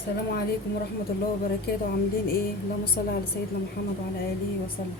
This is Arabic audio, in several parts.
السلام عليكم ورحمة الله وبركاته. عاملين ايه؟ اللهم صل على سيدنا محمد وعلى آله وسلم.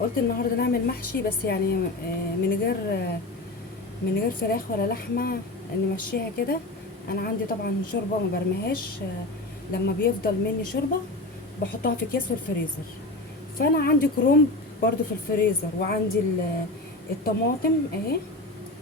قلت النهاردة نعمل محشي، بس يعني من غير فراخ ولا لحمة، نمشيها كده. انا عندي طبعا شوربة ما برميهاش، لما بيفضل مني شوربة بحطها في اكياس في الفريزر. فانا عندي كرومب برضو في الفريزر، وعندي الطماطم اهي،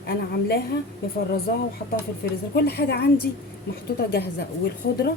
انا عاملاها مفرزاها وحطها في الفريزر. كل حاجة عندي محطوطة جاهزة، والخضرة.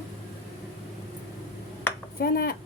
فانا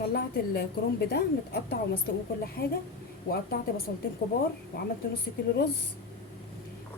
طلعت الكرنب ده متقطع ومسلوق وكل حاجه، وقطعت بصلتين كبار، وعملت نص كيلو رز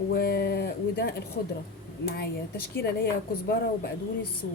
و... وده الخضره معايا تشكيله، اللي هي كزبره وبقدونس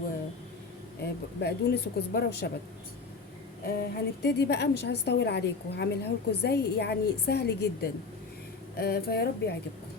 بقدونس وكزبره وشبت. هنبتدي بقى، مش عايز اطول عليكم، هعملها لكم ازاي، يعني سهل جدا. فيا رب يعجبكم.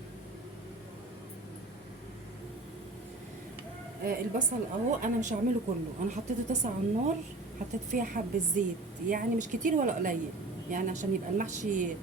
البصل اهو، انا مش هعمله كله، انا حطيته طاسه على النار، حطيت فيها حبه زيت، يعني مش كتير ولا قليل، يعني عشان يبقى المحشي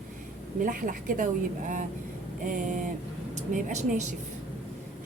ملحلح كده، ويبقى آه ما يبقاش ناشف.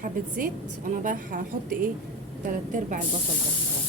حبه زيت. انا بقى هحط ايه، 3/4 البصل ده اهو.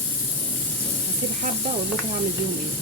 هسيب حبه واقول لكم هعمل بيهم ايه.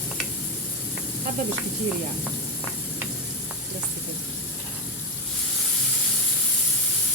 حبه مش كتير يعني، بس كده.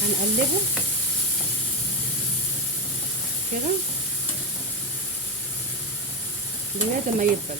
هنقلبه كده لغايه ما يدبل.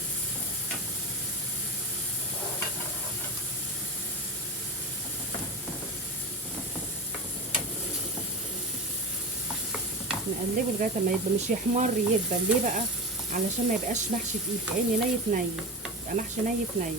نقلبه لغايه ما يبقى مش يحمر، يدبل. ليه بقى؟ علشان ما يبقاش محشي تقيل، كأني نيف ني، يبقى محشي نيف ني.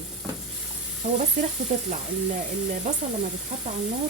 هو بس ريحته تطلع، البصل لما بيتحط على النار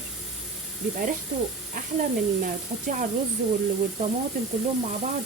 بيبقى ريحته احلى من ما تحطيه على الرز والطماطم كلهم مع بعض.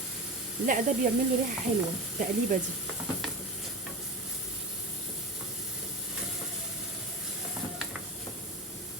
لا، ده بيعمل له ريحه حلوه التقليبه دي.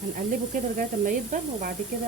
هنقلبه كده لغايه ما يدبل، وبعد كده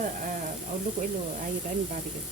اقول لكم ايه اللي هيتعمل بعد كده.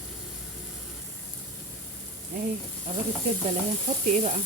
اهي قربت تدبل اهي. نحط ايه بقى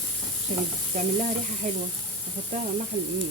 عشان تعمل لها ريحه حلوه؟ نحطها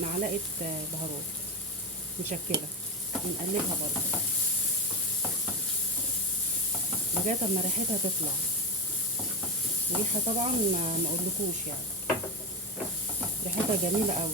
معلقه بهارات مشكله، ونقلبها برضه لغايه اما ريحتها تطلع. ريحه طبعا ما اقولكوش يعني، ريحتها جميله قوي.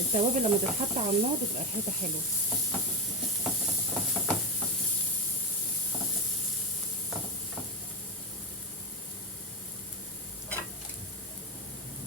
التوابل لما تتحط على النار بتبقى ريحتها حلوه.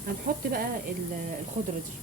هنحط بقى الخضره دي.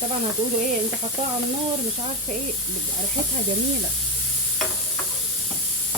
طبعا هتقولوا ايه انت حطاها على النار مش عارفه ايه، بتبقى ريحتها جميله.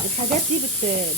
الحاجات دي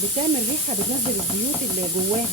بتعمل ريحه، بتنزل الزيوت اللي جواها،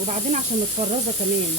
وبعدين عشان متفرزه كمان.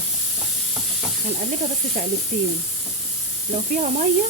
هنقلبها بس تقلبتين. لو فيها ميه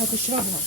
هتشربها،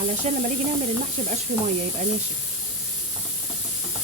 علشان لما نيجي نعمل المحشي ميبقاش فيه ميه، يبقى ناشف.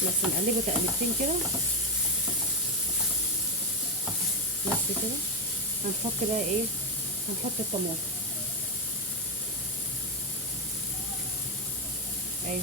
بس نقلبه تقلبتين كده، بس كده. هنحط بقى ايه، هنحط الطماطم اهي.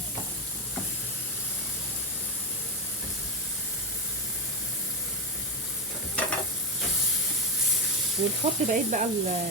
ونحط بقيه بقى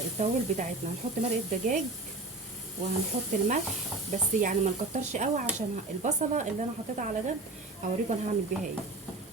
التوابل بتاعتنا. هنحط مرقه دجاج، وهنحط الملح، بس يعني ما نكترش قوي، عشان البصله اللي انا حطيتها على جنب هوريكم انا هعمل بيها ايه.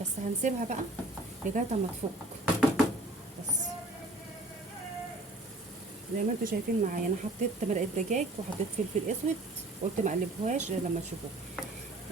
بس هنسيبها بقى لغايه اما تفك. بس زي ما انتم شايفين معايا، انا حطيت مرقه دجاج وحطيت فلفل اسود، قلت ما اقلبهاش غير لما تشوفوها.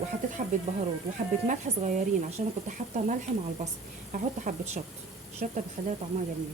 وحطيت حبه بهارات وحبه ملح صغيرين، عشان انا كنت حاطه ملح مع البصل. هحط حبه شطه، الشطه بتخليها طعمها جميل.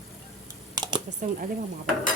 بس ونقلبها مع بعض،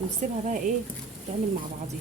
ونسيبها بقى ايه، تعمل مع بعضيها،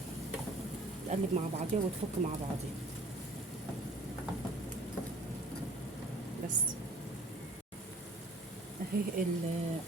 تقلب مع بعضيها وتفك مع بعضيها. بس اهي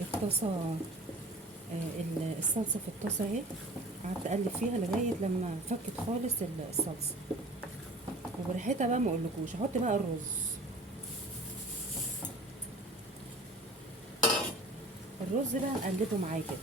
الطاسه، الصلصه في الطاسه اهي. قعدت اقلب فيها لغايه لما فكت خالص الصلصه، وريحتها بقى ما اقولكوش. احط بقى الرز بقى نقلبه معاه كده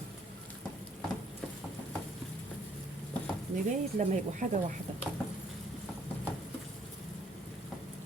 لغايه لما يبقوا حاجه واحده.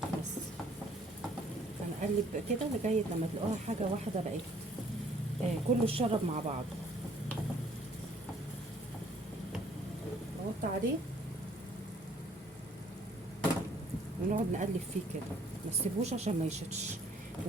بس هنقلب كده لغايه لما تلاقوها حاجه واحده بقت، كله اتشرب مع بعض. نحط عليه ونقعد نقلب فيه كده، ما تسيبوش عشان ما يشطش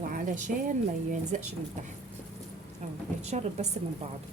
وعلشان ما يلزقش من تحت. يتشرب بس من بعضه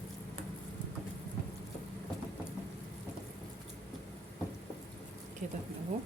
كده اهو.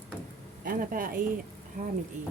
انا بقى ايه هعمل ايه؟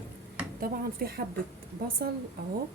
طبعا في حبه بصل اهو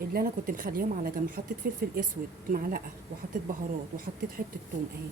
اللي انا كنت مخليهم على جنب، حطيت فلفل اسود معلقه، وحطيت بهارات، وحطيت حته توم اهي.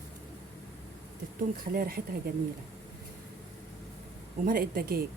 التوم تخليها ريحتها جميله، ومرقه دجاج،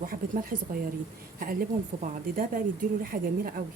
وحبه ملح صغيرين. هقلبهم في بعض، ده بقى بيديله ريحه جميله قوي،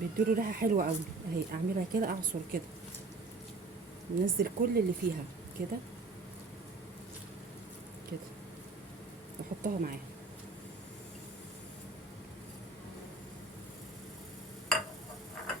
بيديله ريحه حلوه قوي اهي. اعملها كده، اعصر كده، ننزل كل اللي فيها كده كده، واحطها معاها،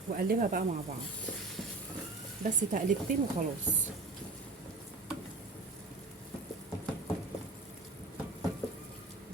واقلبها بقى مع بعض، بس تقلبتين وخلاص.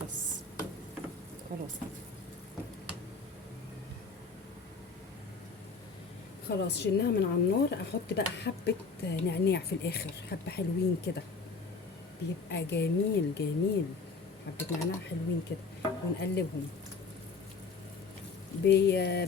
بس خلاص كده، خلاص شلناها من على النار. احط بقى حبه نعناع في الاخر، حبه حلوين كده، بيبقى جميل جميل. حبه نعناع حلوين كده، ونقلبهم.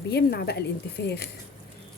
بيمنع بقى الانتفاخ،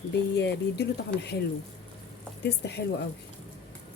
بيديله طعم حلو، تيست حلو قوي.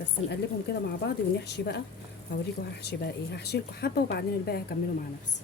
بس نقلبهم كده مع بعض ونحشي بقى. هوريكم هحشي بقى ايه، هحشي لكم حبه وبعدين الباقي هكمله مع نفسي.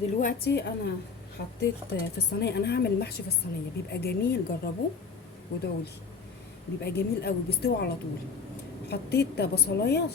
دلوقتي انا حطيت في الصينيه، انا هعمل المحشي في الصينيه، بيبقى جميل، جربوه وادعوا لي، بيبقى جميل قوي، بيستوي على طول. حطيت بصلايه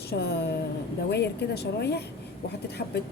دواير كده شرايح، وحطيت حبه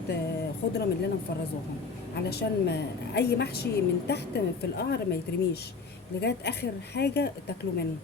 خضره من اللي انا مفرزاهم، علشان ما اي محشي من تحت في القعر ما يترميش لغايه اخر حاجه تاكلوا منه،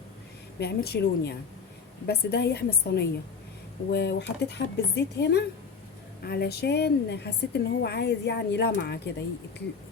ما يعملش لون يعني. بس ده هيحمي الصينيه. وحطيت حبه زيت هنا، علشان حسيت ان هو عايز يعني لمعه كده،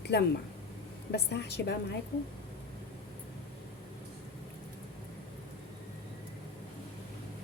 يتلمع. بس هحشي بقى معاكم.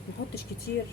محطش كتير،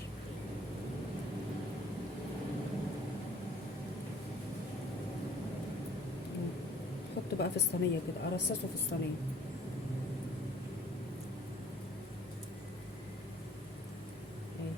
حطه بقى في الصينيه كده، ارصصه في الصينيه اهي.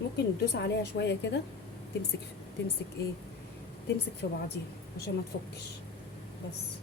ممكن ندوس عليها شويه كده، تمسك تمسك ايه، تمسك في بعضيها عشان ما تفكش. بس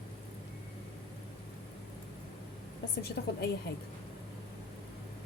بس مش هتاخد اي حاجه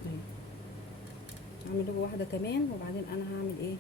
اهي. هعمل لكم واحده كمان وبعدين انا هعمل ايه،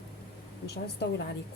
مش عايز اطول عليكم.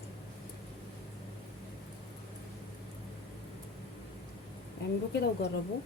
اعملوه كده وجربوه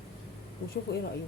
وشوفوا ايه رايكم.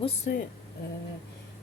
بص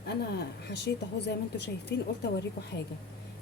انا حشيت اهو زي ما انتم شايفين. قلت اوريكم حاجه،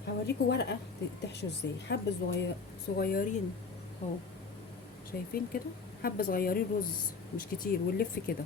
هوريكم ورقه تحشوا ازاي. حبه صغيرين اهو، شايفين كده، حبه صغيرين رز، مش كتير، ونلف كده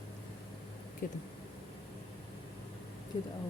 كده كده اهو،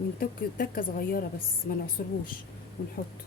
ونتك تكه صغيره بس ما نعصرهوش، ونحطه.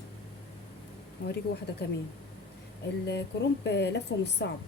هوريكم واحده كمان. الكرنب لفه مش صعب،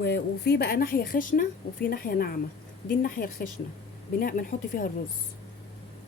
وفي بقى ناحيه خشنه وفي ناحيه ناعمه. دي الناحيه الخشنه بنحط فيها الرز،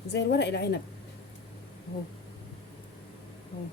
زي الورق العنب اهو اهو.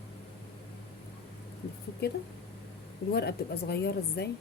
لفوه كده، الورقه بتبقى صغيره ازاي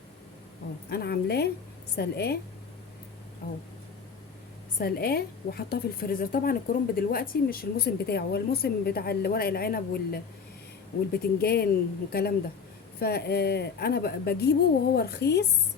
اهو. انا عاملاه سلقاه اهو، سلقاه وحطاه في الفريزر. طبعا الكرنب دلوقتي مش الموسم بتاعه، هو الموسم بتاع ورق العنب والبتنجان والكلام ده. فانا بجيبه وهو رخيص.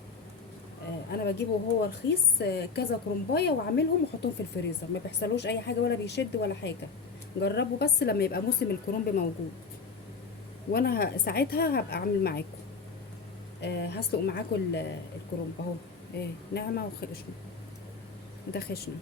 انا بجيبه وهو رخيص كذا كرنبايه، واعملهم واحطهم في الفريزر، ما بيحصلوش اي حاجه ولا بيشد ولا حاجه. جربوا بس لما يبقى موسم الكرنب موجود، وانا ساعتها هبقى اعمل معاكم. هسلق معاكم الكرنب اهو. ناعمه وخشنه، ده خشنه،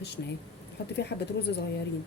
خشنه اهي. نحط فيها حبه رز صغيرين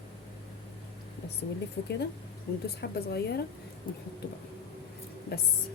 بس، ونلفه كده، وندوس حبه صغيره ونحطه بقى. بس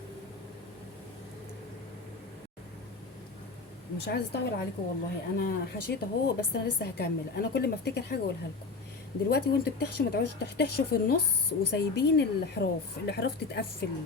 مش عايزه اطول عليكم والله، انا حشيت اهو، بس انا لسه هكمل. انا كل ما افتكر حاجه اقولها لكم. دلوقتي وانتوا بتحشوا ما تقعدوش تحشوا في النص وسايبين الاحراف تتقفل.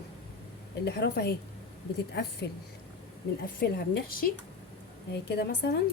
الاحراف اهي بتتقفل، بنقفلها، بنحشي اهي كده مثلا.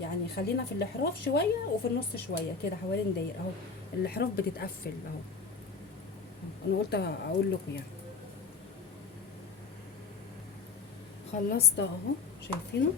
يعني خلينا في الاحراف شويه وفي النص شويه كده حوالين داير اهو. الاحراف بتتقفل اهو. انا قلت اقول لكم يعني. خلصت اهو، شايفينه؟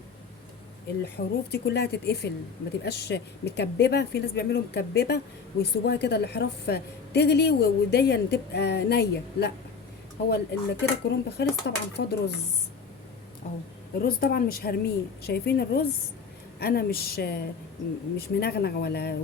الحروف دي كلها تتقفل، ما تبقاش مكببه. في ناس بيعملوا مكببه ويسيبوها كده الاحراف تغلي وديا تبقى نيه، لا. هو كده الكرنب خلص. طبعا فاض رز اهو. الرز طبعا مش هرميه، شايفين الرز؟ انا مش منغنغ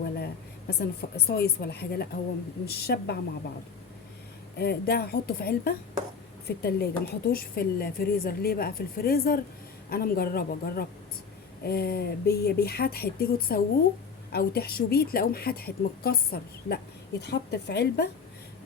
ولا مثلا صايص ولا حاجه، لا هو مش شبع مع بعض. ده هحطه في علبه في التلاجة، ما احطوش في الفريزر. ليه بقى؟ في الفريزر انا جربت بيحتحت، تيجوا تسووه او تحشوا بيه تلاقوه محتحت متكسر. لا، يتحط في علبة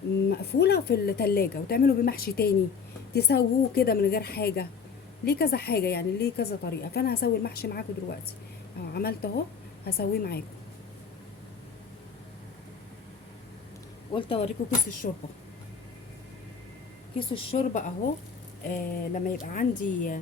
مقفولة في التلاجة وتعملوا بيه محشي تاني، تسووه كده من غير حاجة. ليه كذا حاجة يعني، ليه كذا طريقة. فانا هسوي المحشي معاكم دلوقتي اهو. عملت اهو، هسويه معاكم. قلت اوريكم كيس الشوربة. كيس الشوربة اهو. لما يبقى عندي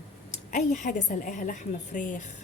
اي حاجة سلقاها، لحمة، فراخ،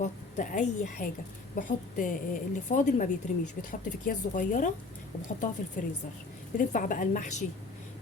بط، اي حاجة، بحط اللي فاضل ما بيترميش، بيتحط في اكياس صغيرة وبحطها في الفريزر. بتنفع بقى المحشي،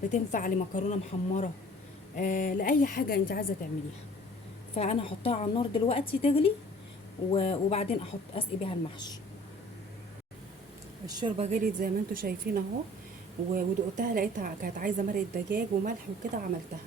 بتنفع لمكرونة محمرة، لأي حاجة انت عايزة تعمليها. فانا هحطها على النار دلوقتي تغلي، وبعدين احط اسقي بيها المحشي. الشوربه غليت زي ما انتم شايفين اهو. ودقتها لقيتها كانت عايزه مرقه دجاج وملح وكده، عملتها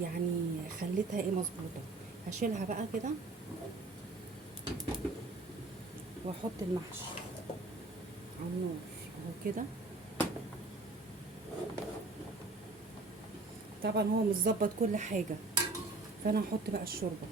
يعني خليتها ايه مظبوطه. هشيلها بقى كده واحط المحشي على النار اهو كده. طبعا هو مظبط كل حاجه. فانا هحط بقى الشوربه،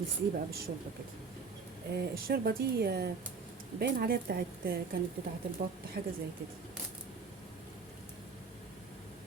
نسقيه بقى بالشوربه كده. الشوربه دي باين عليها بتاعت كانت بتاعت البط، حاجه زي كده.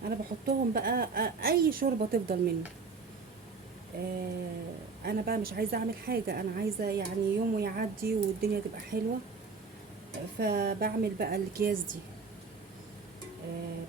انا بحطهم بقى اي شوربه تفضل منه. انا بقى مش عايزه اعمل حاجه، انا عايزه يعني يوم ويعدي والدنيا تبقى حلوه. فبعمل بقى الاكياس دي.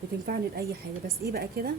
بتنفعني لاي حاجه. بس ايه بقى كده.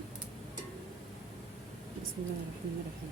بسم الله الرحمن الرحيم.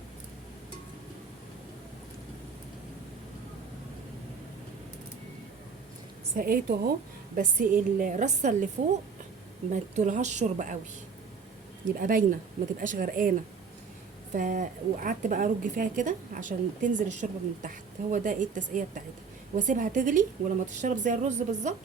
سقيته اهو. بس الرصه اللي فوق ما تطولهاش شوربه قوي، يبقى باينه ما تبقاش غرقانه. ف وقعدت بقى ارج فيها كده عشان تنزل الشوربه من تحت. هو ده ايه التسقيه بتاعتها. واسيبها تغلي، ولما تشرب زي الرز بالظبط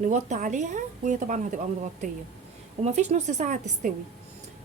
نوطي عليها، وهي طبعا هتبقى متغطيه. ومفيش نص ساعه تستوي،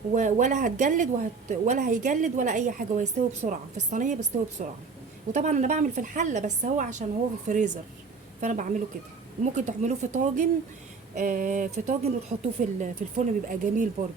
ولا هتجلد ولا هيجلد ولا اي حاجه. ويستوي بسرعه في الصينيه، بيستوي بسرعه. وطبعا انا بعمل في الحله، بس هو عشان هو في الفريزر فانا بعمله كده. ممكن تحملوه في طاجن، في طاجن وتحطوه في الفرن، بيبقى جميل برضه.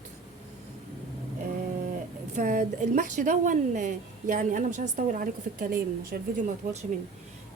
فالمحشي دون يعني انا مش عايزه اطول عليكم في الكلام عشان الفيديو ما يطولش مني.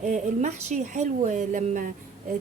المحشي حلو لما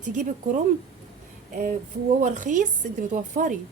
تجيب الكرنب وهو رخيص. انت بتوفري،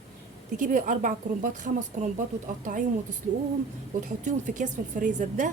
تجيبي 4 كرنبات 5 كرنبات وتقطعيهم وتسلقوهم وتحطيهم في اكياس في الفريزر. ده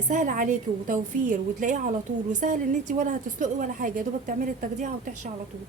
سهل عليكي وتوفير، وتلاقيه على طول. وسهل ان انت ولا هتسلقي ولا حاجه، يا دوبك تعملي التجديعه وتحشي على طول.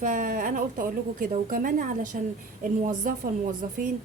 فانا قلت اقول لكم كده. وكمان علشان الموظفين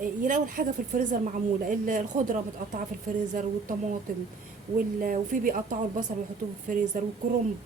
يلاقوا الحاجه في الفريزر معموله. الخضره متقطعه في الفريزر، والطماطم، وفي بيقطعوا البصل ويحطوه في الفريزر، والكرنب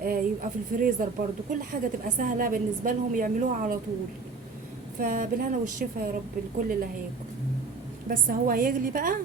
يبقى في الفريزر برضو. كل حاجه تبقى سهله بالنسبه لهم، يعملوها على طول. فبالهنا والشفا يا رب لكل اللي هياكل. بس هو هيغلي بقى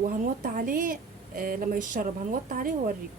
وهنوطي عليه. لما يتشرب هنوطي عليه واوريكم.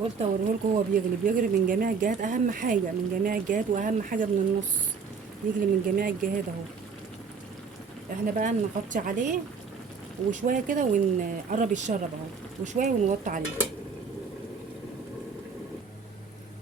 قلت اوريهولكوا هو بيجري من جميع الجهات. اهم حاجه من جميع الجهات، واهم حاجه من النص، يجري من جميع الجهات اهو. احنا بقى نغطي عليه وشويه كده ونقرب يتشرب اهو، وشويه ونوطي عليه.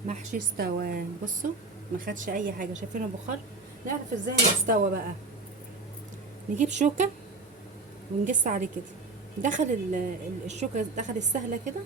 محشي استوى، بصوا ما خدش اي حاجه. شايفين البخار؟ نعرف ازاي انه استوى بقى. نجيب شوكه ونجس عليه كده. دخل الشوكه دخل السهله كده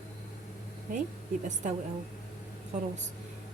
اهي، يبقى استوي اهو خلاص.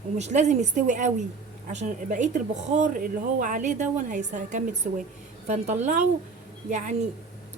ومش لازم يستوي قوي عشان بقيه البخار اللي هو عليه دون هيكمل سواه. فنطلعه يعني.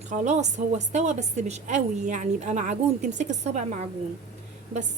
خلاص هو استوى بس مش قوي يعني، يبقى معجون، تمسك الصابع معجون بس.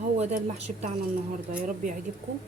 هو ده المحشي بتاعنا النهارده. يا رب يعجبكم.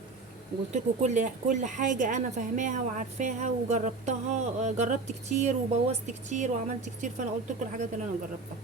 وقلت لكم كل حاجه انا فاهماها وعارفاها وجربتها، جربت كتير وبوظت كتير وعملت كتير، فانا قلت لكم الحاجات اللي انا جربتها.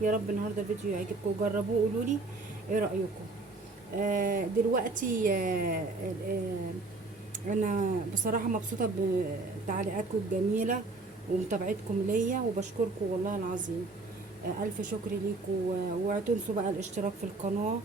يا رب النهارده الفيديو يعجبكم وجربوه وقولوا لي ايه رايكم. دلوقتي انا بصراحه مبسوطه بتعليقاتكم الجميله ومتابعتكم ليا، وبشكركم والله العظيم. الف شكر ليكم، واوعوا تنسوا بقى الاشتراك في القناه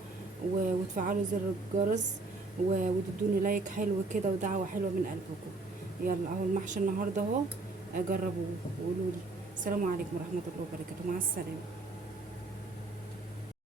وتفعلوا زر الجرس وتدوني لايك حلو كده ودعوه حلوه من قلبكم. يلا اهو المحشي النهارده اهو، جربوه وقولوا لي. السلام عليكم ورحمه الله وبركاته، مع السلامه.